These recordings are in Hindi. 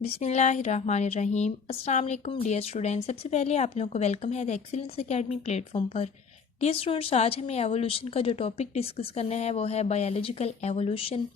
बिस्मिल्लाहिर्रहमानिर्रहीम। अस्सलाम वालेकुम डियर स्टूडेंट्स। सबसे पहले आप लोगों को वेलकम है द एक्सीलेंस एकेडमी प्लेटफॉर्म पर। डियर स्टूडेंट्स, आज हमें एवोल्यूशन का जो टॉपिक डिस्कस करना है वो है बायोलॉजिकल एवोल्यूशन।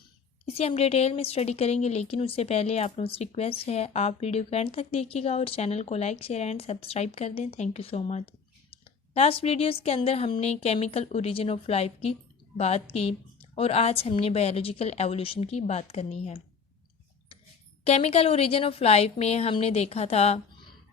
इसे हम डिटेल में स्टडी करेंगे, लेकिन उससे पहले आप लोगों से रिक्वेस्ट है आप वीडियो को एंड तक देखिएगा और चैनल को लाइक शेयर एंड सब्सक्राइब कर दें। Thank you so much. Last videos के अंदर हमने केमिकल ओरिजिन ऑफ लाइफ की बात की और आज हमने बायोलॉजिकल एवोल्यूशन की बात करनी है। केमिकल ओरिजिन ऑफ लाइफ में हमने देखा था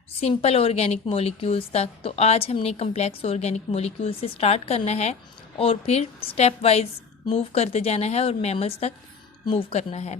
सिंपल ऑर्गेनिक मॉलिक्यूल्स तक, तो आज हमने कम्प्लेक्स ऑर्गेनिक मॉलिक्यूल से स्टार्ट करना है और फिर स्टेप वाइज मूव करते जाना है और मैमल्स तक मूव करना है।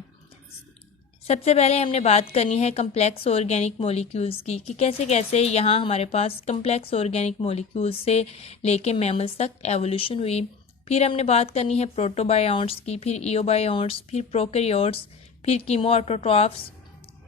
सबसे पहले हमने बात करनी है कम्प्लेक्स ऑर्गेनिक मॉलिक्यूल्स की कि कैसे कैसे यहाँ हमारे पास कम्प्लेक्स ऑर्गेनिक मॉलिक्यूल्स से लेके मैमल्स तक एवोल्यूशन हुई। फिर हमने बात करनी है प्रोटोबायोन्ट्स की, फिर इयोबायोन्ट्स, फिर प्रोकैरियोट्स, फिर कीमोऑटोट्रॉफ्स,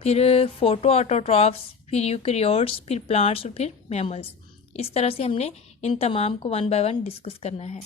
फिर फोटोऑटोट्रॉफ्स, फिर यूकैरियोट्स, फिर प्लांट्स और फिर मैमल्स। इस तरह से हमने इन तमाम को वन बाय वन डिस्कस करना है।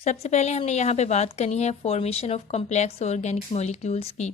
सबसे पहले हमने यहाँ पे बात करनी है formation of complex organic molecules की।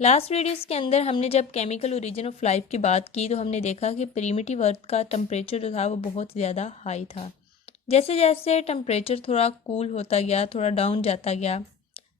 लास्ट वीडियोस के अंदर हमने जब केमिकल ओरिजिन ऑफ लाइफ की बात की तो हमने देखा कि प्रीमिटिव अर्थ का टेम्परेचर जो था वो बहुत ज़्यादा हाई था। जैसे जैसे टेम्परेचर थोड़ा कूल होता गया, थोड़ा डाउन जाता गया,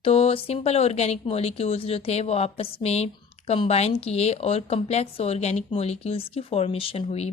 तो सिंपल ऑर्गेनिक मॉलिक्यूल्स जो थे वो आपस में कंबाइन किए और कम्प्लेक्स ऑर्गेनिक मॉलिक्यूल्स की फॉर्मेशन हुई।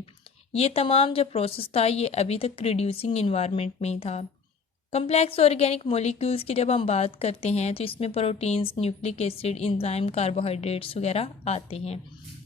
ये तमाम जो प्रोसेस था ये अभी तक रिड्यूसिंग इन्वायरमेंट में ही था। कम्प्लेक्स ऑर्गेनिक मॉलिक्यूल्स की जब हम बात करते हैं तो इसमें proteins, nucleic acid, enzyme, carbohydrates वगैरह आते हैं।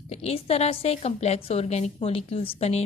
तो इस तरह से कम्प्लेक्स ऑर्गेनिक मॉलिक्यूल्स बने।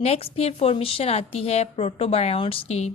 नेक्स्ट फिर फॉर्मेशन आती है प्रोटोबायोन्ट्स की।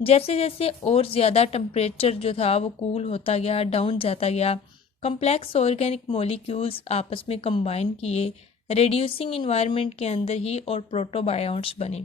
जैसे जैसे और ज़्यादा टेम्परेचर जो था वो कूल होता गया, डाउन जाता गया, कम्प्लेक्स ऑर्गेनिक मॉलिक्यूल्स आपस में कंबाइन किए रिड्यूसिंग इन्वायरमेंट के अंदर ही और प्रोटोबायोन्ट्स बने।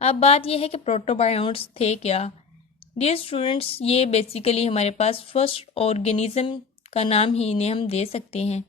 अब बात यह है कि प्रोटोबायोन्ट्स थे क्या। डियर स्टूडेंट्स, ये बेसिकली हमारे पास फर्स्ट ऑर्गेनिज्म का नाम ही इन्हें हम दे सकते हैं,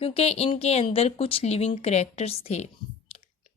क्योंकि इनके अंदर कुछ लिविंग करैक्टर्स थे।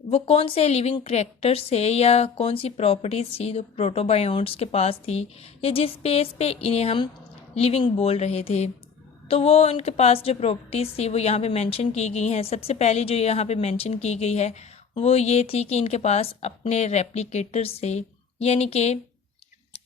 वो कौन से लिविंग करैक्टर्स थे या कौन सी प्रॉपर्टीज़ थी जो प्रोटोबायोन्ट्स के पास थी या जिस बेस पे इन्हें हम लिविंग बोल रहे थे, तो वो उनके पास जो प्रॉपर्टीज़ थी वो यहाँ पे मेंशन की गई हैं। सबसे पहली जो यहाँ पे मेंशन की गई है वो ये थी कि इनके पास अपने रेप्लिकेटर से, यानी कि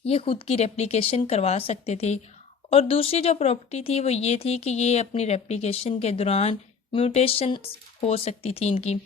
ये खुद की रेप्लिकेशन करवा सकते थे। और दूसरी जो प्रॉपर्टी थी वो ये थी कि ये अपनी रेप्लिकेशन के दौरान म्यूटेशन हो सकती थी इनकी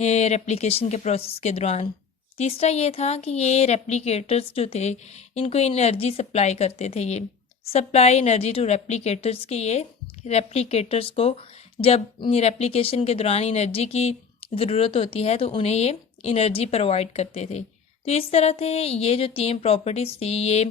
रेप्लिकेशन के प्रोसेस के दौरान। तीसरा ये था कि ये रेप्लिकेटर्स जो थे इनको एनर्जी सप्लाई करते थे। ये सप्लाई एनर्जी टू रेप्लिकेटर्स के, ये रेप्लिकेटर्स को जब रेप्लिकेशन के दौरान एनर्जी की ज़रूरत होती है तो उन्हें ये एनर्जी प्रोवाइड करते थे। तो इस तरह से ये जो तीन प्रॉपर्टीज़ थी ये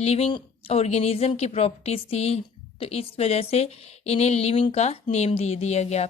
लिविंग ऑर्गेनिज्म की प्रॉपर्टीज़ थी, तो इस वजह से इन्हें लिविंग का नेम दे दिया गया।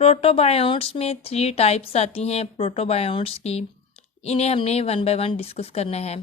प्रोटोबायोन्ट्स में 3 टाइप्स आती हैं प्रोटोबायोन्ट्स की। इन्हें हमने वन बाय वन डिस्कस करना है।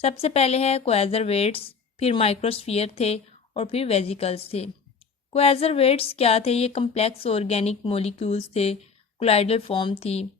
सबसे पहले है क्वाज़रवेट्स, फिर माइक्रोस्फीयर थे और फिर वेजिकल्स थे। क्वाज़रवेट्स क्या थे? ये कम्प्लेक्स ऑर्गेनिक मॉलिक्यूल्स थे, कोलाइडल फॉर्म थी।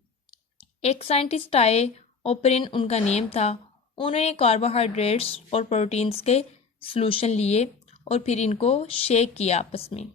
एक साइंटिस्ट आए, ओपरिन उनका नेम था। उन्होंने कार्बोहाइड्रेट्स और प्रोटीन्स के सॉल्यूशन लिए और फिर इनको शेक किया आपस में।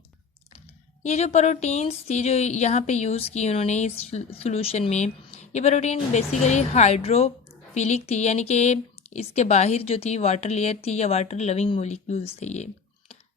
ये जो प्रोटीन्स थी जो यहाँ पे यूज़ की उन्होंने इस सॉल्यूशन में, ये प्रोटीन बेसिकली हाइड्रोफिलिक थी, यानी कि इसके बाहर जो थी वाटर लेयर थी या वाटर लविंग मॉलिक्यूल्स थे ये।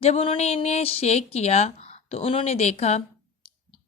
जब उन्होंने इन्हें शेक किया तो उन्होंने देखा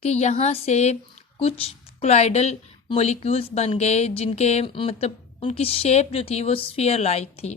कि यहाँ से कुछ कोलाइडल मॉलिक्यूल्स बन गए जिनके मतलब उनकी शेप जो थी वो स्फीयर लाइक थी।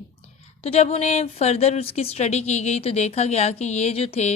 तो जब उन्हें फर्दर उसकी स्टडी की गई तो देखा गया कि ये जो थे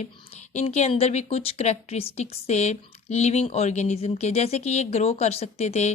इनके अंदर भी कुछ करैक्टरिस्टिक्स थे लिविंग ऑर्गेनिज्म के, जैसे कि ये ग्रो कर सकते थे,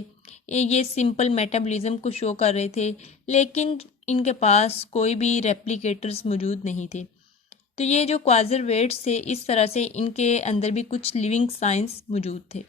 ये सिंपल मेटाबॉलिज्म को शो कर रहे थे, लेकिन इनके पास कोई भी रेप्लिकेटर्स मौजूद नहीं थे। तो ये जो क्वाज़रवेट्स थे इस तरह से इनके अंदर भी कुछ लिविंग साइंस मौजूद थे।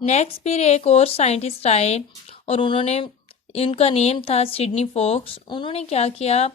नेक्स्ट फिर एक और साइंटिस्ट आए और उन्होंने, इनका नेम था सिडनी फोक्स। उन्होंने क्या किया,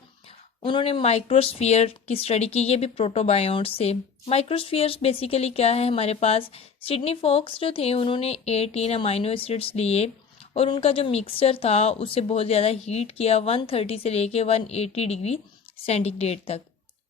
उन्होंने माइक्रोस्फीयर की स्टडी की। ये भी प्रोटोबायोन्ट्स से। माइक्रोस्फीयर्स बेसिकली क्या है हमारे पास, सिडनी फोक्स जो थे उन्होंने 18 अमाइनो एसिड्स लिए और उनका जो मिक्सचर था उसे बहुत ज़्यादा हीट किया 130 से लेके 180 डिग्री सेंटीग्रेड तक।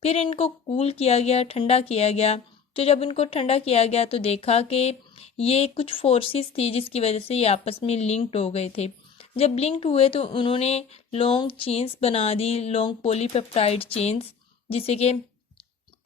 फिर इनको कूल किया गया, ठंडा किया गया। तो जब इनको ठंडा किया गया तो देखा कि ये कुछ फोर्सेस थी जिसकी वजह से ये आपस में लिंक्ड हो गए थे। जब लिंक्ड हुए तो उन्होंने लॉन्ग चेन्स बना दी, लॉन्ग पॉलीपेप्टाइड चेन्स, जिसे कि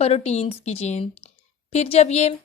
प्रोटीन्स की चेन। फिर जब ये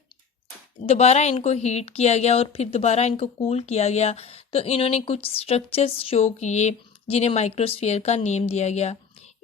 दोबारा इनको हीट किया गया और फिर दोबारा इनको कूल किया गया तो इन्होंने कुछ स्ट्रक्चर्स शो किए जिन्हें माइक्रोस्फीयर का नेम दिया गया।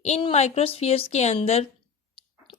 इन माइक्रोस्फीयर्स के अंदर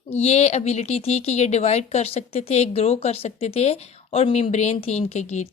ये एबिलिटी थी कि ये डिवाइड कर सकते थे, ग्रो कर सकते थे और मेम्ब्रेन थी इनके गिर्द।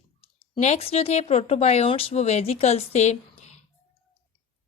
नेक्स्ट जो थे प्रोटोबायोन्ट्स, वो वेजिकल्स थे।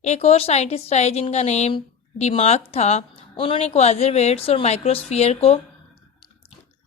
एक और साइंटिस्ट आए जिनका नेम डिमार्क था। उन्होंने क्वाज़रवेट्स और माइक्रोस्फीयर को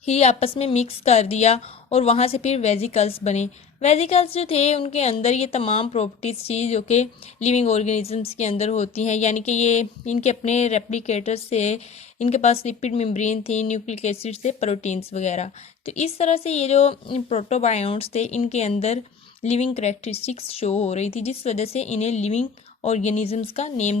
ही आपस में मिक्स कर दिया और वहाँ से फिर वेजिकल्स बने। वेजिकल्स जो थे उनके अंदर ये तमाम प्रॉपर्टीज़ थी जो कि लिविंग ऑर्गेनिजम्स के अंदर होती हैं, यानी कि ये इनके अपने रेप्लिकेटर्स से, इनके पास लिपिड मेम्ब्रेन थी, न्यूक्लिक एसिड से, प्रोटीन्स वगैरह। तो इस तरह से ये जो प्रोटोबायोन्ट्स थे इनके अंदर लिविंग करेक्टरिस्टिक्स शो हो रही थी, जिस वजह से इन्हें लिविंग ऑर्गेनिजम्स का नेम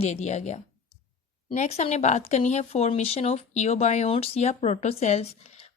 दे दिया गया। नेक्स्ट हमने बात करनी है फॉर्मेशन ऑफ ईओबायोन्ट्स या प्रोटोसेल्स।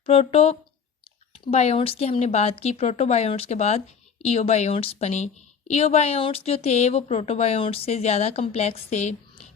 प्रोटोबायोन्ट्स की हमने बात की, प्रोटोबायोन्ट्स के बाद ईओबायोन्ट्स बने। ईओबायोन्ट्स जो थे वो प्रोटोबायोन्ट्स से ज़्यादा कम्प्लेक्स थे,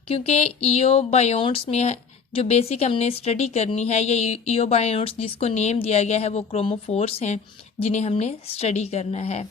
क्योंकि ईओबायोन्ट्स में जो बेसिक हमने स्टडी करनी है, ये ईओबायोन्ट्स जिसको नेम दिया गया है वो क्रोमोफोर्स हैं जिन्हें हमने स्टडी करना है।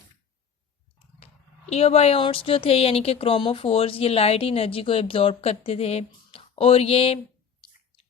ईओबायोन्ट्स जो थे यानी कि क्रोमोफोर्स, ये लाइट एनर्जी को एब्जॉर्ब करते थे और ये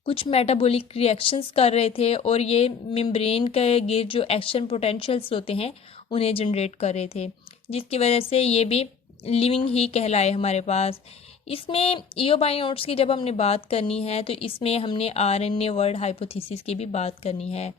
कुछ मेटाबॉलिक रिएक्शंस कर रहे थे और ये मेम्ब्रेन के गिर्द जो एक्शन पोटेंशियल्स होते हैं उन्हें जनरेट कर रहे थे, जिसकी वजह से ये भी लिविंग ही कहलाए हमारे पास। इसमें ईओबायोन्ट्स की जब हमने बात करनी है तो इसमें हमने आरएनए वर्ड हाइपोथेसिस की भी बात करनी है,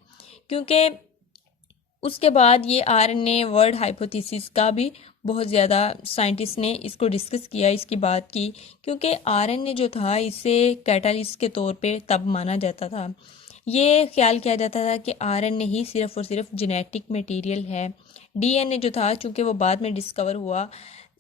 क्योंकि उसके बाद ये आरएनए वर्ड हाइपोथेसिस का भी बहुत ज़्यादा साइंटिस्ट ने इसको डिस्कस किया, इसकी बात की, क्योंकि आरएनए जो था इसे कैटालिस्ट के तौर पे तब माना जाता था। ये ख्याल किया जाता था कि आरएनए ही सिर्फ और सिर्फ जेनेटिक मटेरियल है। डीएनए जो था चूँकि वो बाद में डिस्कवर हुआ,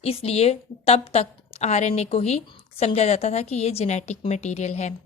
इसलिए तब तक आरएनए को ही समझा जाता था कि ये जेनेटिक मटेरियल है।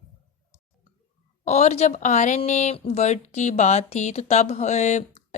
और जब आरएनए वर्ड की बात थी तो तब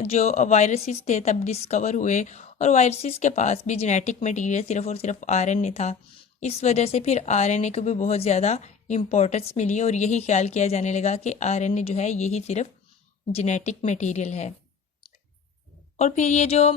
जो वायरसेस थे तब डिस्कवर हुए और वायरसेस के पास भी जेनेटिक मटेरियल सिर्फ और सिर्फ आरएनए था। इस वजह से फिर आरएनए को भी बहुत ज़्यादा इम्पोर्टेंस मिली और यही ख्याल किया जाने लगा कि आरएनए जो है यही सिर्फ जेनेटिक मटेरियल है। और फिर ये जो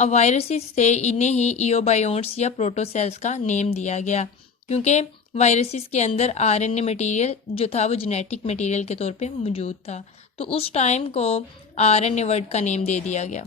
वायरसेस थे इन्हें ही ईओबायोन्ट्स या प्रोटोसेल्स का नेम दिया गया, क्योंकि वायरसेस के अंदर आरएनए मटेरियल जो था वो जेनेटिक मटेरियल के तौर पे मौजूद था, तो उस टाइम को आरएनए वर्ड का नेम दे दिया गया।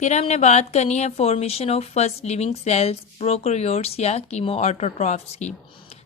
फिर हमने बात करनी है formation of first living cells, prokaryotes या कीमोऑटोट्रॉफ्स की।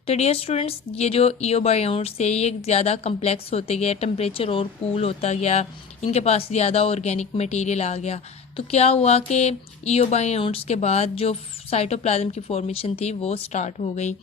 तो डियर स्टूडेंट्स, ये जो ईओबायोन्ट्स थे ये ज़्यादा कम्प्लेक्स होते गए, टेम्परेचर और कूल होता गया, इनके पास ज़्यादा ऑर्गेनिक मटेरियल आ गया। तो क्या हुआ कि ईओबायोन्ट्स के बाद जो साइटोप्लाज्म की फॉर्मेशन थी वो स्टार्ट हो गई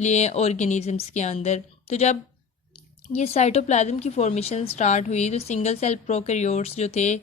लिए ऑर्गेनिजम्स के अंदर। तो जब ये साइटोप्लाज्म की फॉर्मेशन स्टार्ट हुई तो सिंगल सेल प्रोकैरियोट्स जो थे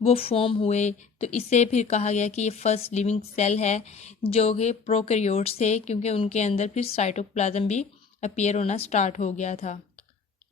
वो फॉर्म हुए। तो इसे फिर कहा गया कि ये फर्स्ट लिविंग सेल है जो कि प्रोकैरियोट्स थे, क्योंकि उनके अंदर फिर साइटोप्लाज्म भी अपीयर होना स्टार्ट हो गया था।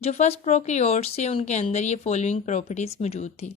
जो फर्स्ट प्रोकैरियोट्स थे उनके अंदर ये फॉलोइंग प्रॉपर्टीज़ मौजूद थी।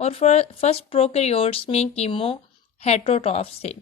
और फर्स्ट प्रोकैरियोट्स में कीमो हेटरोट्रॉफ्स थे।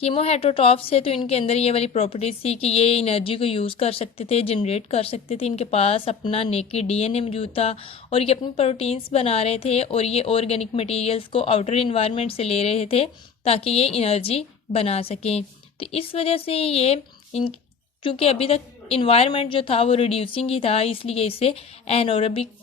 कीमो हेटरोट्रॉफ्स थे तो इनके अंदर ये वाली प्रॉपर्टीज़ थी कि ये एनर्जी को यूज़ कर सकते थे, जनरेट कर सकते थे, इनके पास अपना नेकेड डीएनए मौजूद था और ये अपने प्रोटीन्स बना रहे थे और ये ऑर्गेनिक मटेरियल्स को आउटर इन्वायरमेंट से ले रहे थे ताकि ये एनर्जी बना सकें। तो इस वजह से ये चूँकि अभी तक इन्वायरमेंट जो था वो रिड्यूसिंग ही था, इसलिए इसे एनारोबिक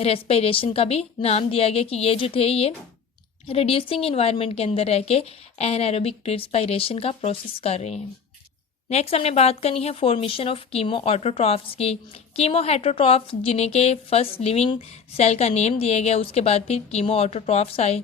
रेस्पिरेशन का भी नाम दिया गया कि ये जो थे ये रिड्यूसिंग इन्वायरमेंट के अंदर रह के एनारोबिक रेस्पिरेशन का प्रोसेस कर रहे हैं। नेक्स्ट हमने बात करनी है फॉर्मेशन ऑफ कीमो ऑटोट्रॉफ्स की। कीमो हेटरोट्रॉफ्स जिन्हें के फर्स्ट लिविंग सेल का नेम दिया गया, उसके बाद फिर कीमो ऑटोट्रॉफ्स आए।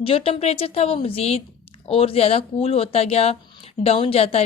जो टेम्परेचर था वो मज़ीद और ज़्यादा कूल होता गया, डाउन जाता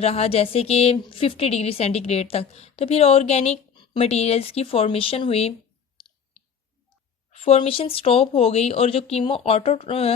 रहा जैसे कि 50 डिग्री सेंटीग्रेड तक। तो फिर ऑर्गेनिक मटेरियल्स की फॉर्मेशन स्टॉप हो गई और जो कीमो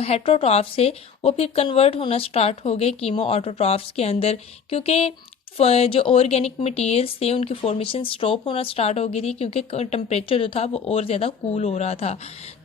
हेटरोट्रॉफ्स है वो फिर कन्वर्ट होना स्टार्ट हो गए कीमो ऑटोट्रॉफ्स के अंदर, क्योंकि जो ऑर्गेनिक मटेरियल्स थे उनकी फॉर्मेशन स्टॉप होना स्टार्ट हो गई थी, क्योंकि टेम्परेचर जो था वो और ज़्यादा कूल हो रहा था।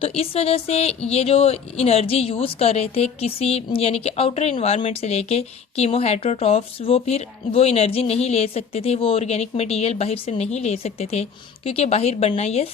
तो इस वजह से ये जो एनर्जी यूज़ कर रहे थे किसी यानी कि आउटर इन्वायरमेंट से लेके कीमो हेट्रोट्रॉफ्स, वो फिर वो एनर्जी नहीं ले सकते थे, वो ऑर्गेनिक मटेरियल बाहर से नहीं ले सकते थे, क्योंकि बाहर बनना ये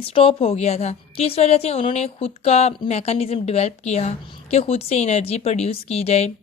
स्टॉप हो गया था। तो इस वजह से उन्होंने खुद का मैकेनिज्म डेवलप किया कि खुद से एनर्जी प्रोड्यूस की जाए।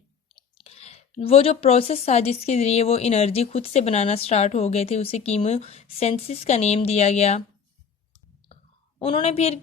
वो जो प्रोसेस था जिसके ज़रिए वो एनर्जी खुद से बनाना स्टार्ट हो गए थे, उसे कीमोसेंसिस का नेम दिया गया। उन्होंने फिर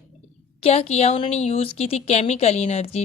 क्या किया, उन्होंने यूज़ की थी केमिकल एनर्जी,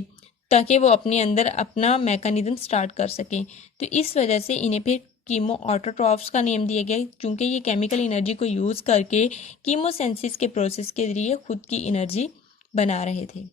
ताकि वो अपने अंदर अपना मैकेनिज्म स्टार्ट कर सकें। तो इस वजह से इन्हें फिर कीमो ऑटोट्रॉफ्स का नेम दिया गया, क्योंकि ये केमिकल एनर्जी को यूज़ करके कीमोसेंसिस के प्रोसेस के ज़रिए खुद की एनर्जी बना रहे थे।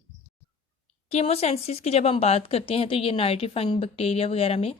कीमोसेंसिस की जब हम बात करते हैं तो ये नाइट्रीफाइंग बैक्टीरिया वगैरह में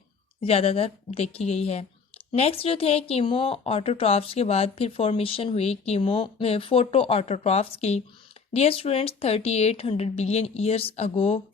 ज़्यादातर देखी गई है। नेक्स्ट जो थे कीमो ऑटोट्रॉफ्स के बाद फिर फॉर्मेशन हुई फोटो ऑटोट्रॉफ्स की। Dear students, 3800 billion years ago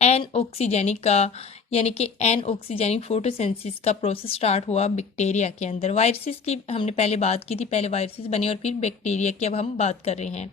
anoxygenic का यानी कि एन ऑक्सीजेनिक फोटोसेंसिस का प्रोसेस स्टार्ट हुआ बैक्टीरिया के अंदर। वायरसेस की हमने पहले बात की थी, पहले वायरसेस बने और फिर बैक्टीरिया की अब हम बात कर रहे हैं।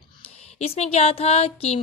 इसमें क्या था कि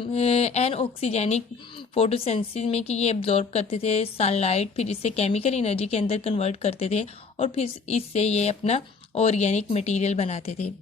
एन ऑक्सीजेनिक फोटोसेंसिस में कि ये एब्जॉर्ब करते थे सनलाइट, फिर इसे केमिकल एनर्जी के अंदर कन्वर्ट करते थे और फिर इससे ये अपना ऑर्गेनिक मटेरियल बनाते थे।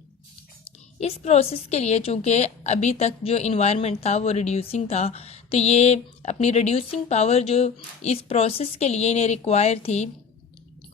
इस प्रोसेस के लिए चूँकि अभी तक जो इन्वायरमेंट था वो रिड्यूसिंग था, तो ये अपनी रिड्यूसिंग पावर जो इस प्रोसेस के लिए इन्हें रिक्वायर थी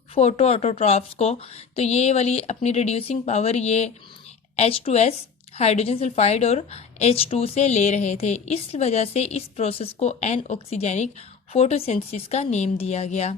फोटो ऑटोट्रॉफ्स को, तो ये वाली अपनी रिड्यूसिंग पावर ये H2S हाइड्रोजन सल्फाइड और H2 से ले रहे थे। इस वजह से इस प्रोसेस को एन ऑक्सीजेनिक फोटोसिंथेसिस का नेम दिया गया।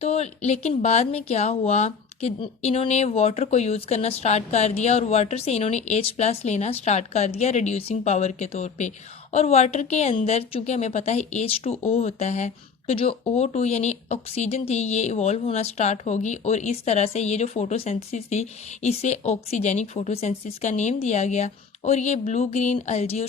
तो लेकिन बाद में क्या हुआ कि इन्होंने वाटर को यूज़ करना स्टार्ट कर दिया और वाटर से इन्होंने H+ लेना स्टार्ट कर दिया रिड्यूसिंग पावर के तौर पे। और वाटर के अंदर चूँकि हमें पता है H2O होता है, तो जो O2 यानी ऑक्सीजन थी ये इवॉल्व होना स्टार्ट होगी और इस तरह से ये जो फोटोसिंथेसिस थी इसे ऑक्सीजेनिक फोटोसिंथेसिस का नेम दिया गया और ये ब्लू ग्रीन अल्जी और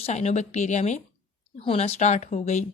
साइनोबैक्टीरिया में होना स्टार्ट हो गई।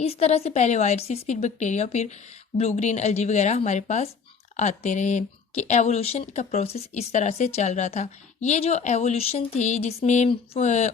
इस तरह से पहले वायरसेस, फिर बैक्टीरिया, फिर ब्लू ग्रीन अल्जी वगैरह हमारे पास आते रहे कि एवोल्यूशन का प्रोसेस इस तरह से चल रहा था। ये जो एवोल्यूशन थी जिसमें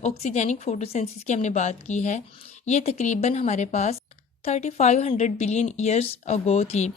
ऑक्सीजेनिक फोटोसिंथेसिस की हमने बात की है, ये तकरीबन हमारे पास 3500 बिलियन ईयर्स अगो थी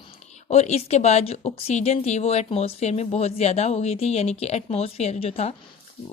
और इसके बाद जो ऑक्सीजन थी वो एटमॉस्फेयर में बहुत ज़्यादा हो गई थी, यानी कि एटमॉस्फेयर जो था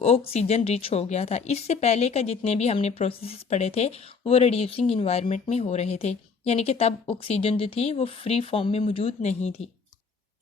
ऑक्सीजन रिच हो गया था। इससे पहले का जितने भी हमने प्रोसेसेस पढ़े थे वो रिड्यूसिंग इन्वायरमेंट में हो रहे थे, यानी कि तब ऑक्सीजन जो थी वो फ्री फॉर्म में मौजूद नहीं थी।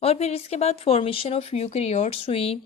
और फिर इसके बाद फॉर्मेशन ऑफ यूकैरियोट्स हुई।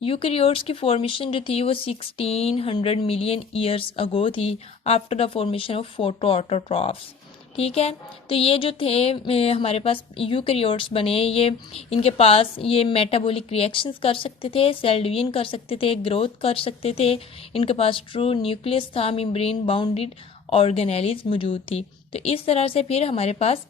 यूकैरियोट्स की फॉर्मेशन जो थी वो 1600 मिलियन ईयर्स अगो थी after the formation of photo autotrophs. ठीक है, तो ये जो थे हमारे पास यूकैरियोट्स बने, ये इनके पास ये मेटाबॉलिक रिएक्शंस कर सकते थे, सेल डिवीजन कर सकते थे, ग्रोथ कर सकते थे, इनके पास ट्रू न्यूक्लियस था, मेम्ब्रेन बाउंडेड ऑर्गेनेलीज मौजूद थी। तो इस तरह से फिर हमारे पास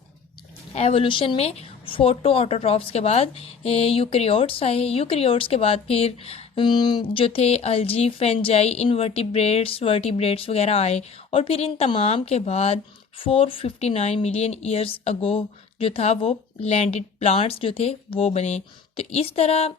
एवोल्यूशन में फोटो ऑटोट्रॉफ्स के बाद यूकैरियोट्स आए। यूकैरियोट्स के बाद फिर जो थे अल्जी, फेंजाई, इनवर्टिब्रेट्स, वर्टिब्रेट्स वगैरह आए और फिर इन तमाम के बाद 459 मिलियन ईयर्स अगो जो था वो लैंडेड प्लांट्स जो थे वो बने। तो इस तरह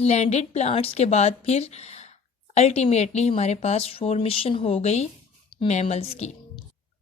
लैंडेड प्लांट्स के बाद फिर अल्टीमेटली हमारे पास फॉर्मेशन हो गई मैमल्स की।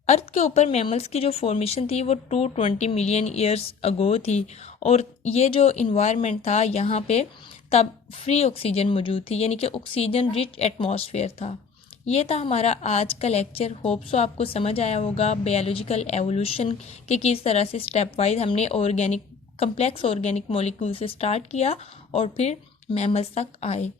अर्थ के ऊपर मैमल्स की जो फॉर्मेशन थी वो 220 मिलियन ईयर्स अगो थी और ये जो इन्वायरमेंट था यहाँ पे तब फ्री ऑक्सीजन मौजूद थी, यानी कि ऑक्सीजन रिच एटमॉस्फेयर था। ये था हमारा आज का लेक्चर। होप सो आपको समझ आया होगा बायोलॉजिकल एवोल्यूशन के किस तरह से स्टेप वाइज हमने ऑर्गेनिक कम्प्लेक्स ऑर्गेनिक मॉलिक्यूल से स्टार्ट किया और फिर मैमल्स तक आए।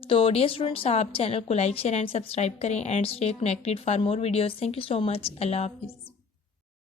तो डियर स्टूडेंट्स, आप चैनल को लाइक, शेयर एंड सब्सक्राइब करें and stay connected for more videos. Thank you so much. अल्लाह हाफिज़।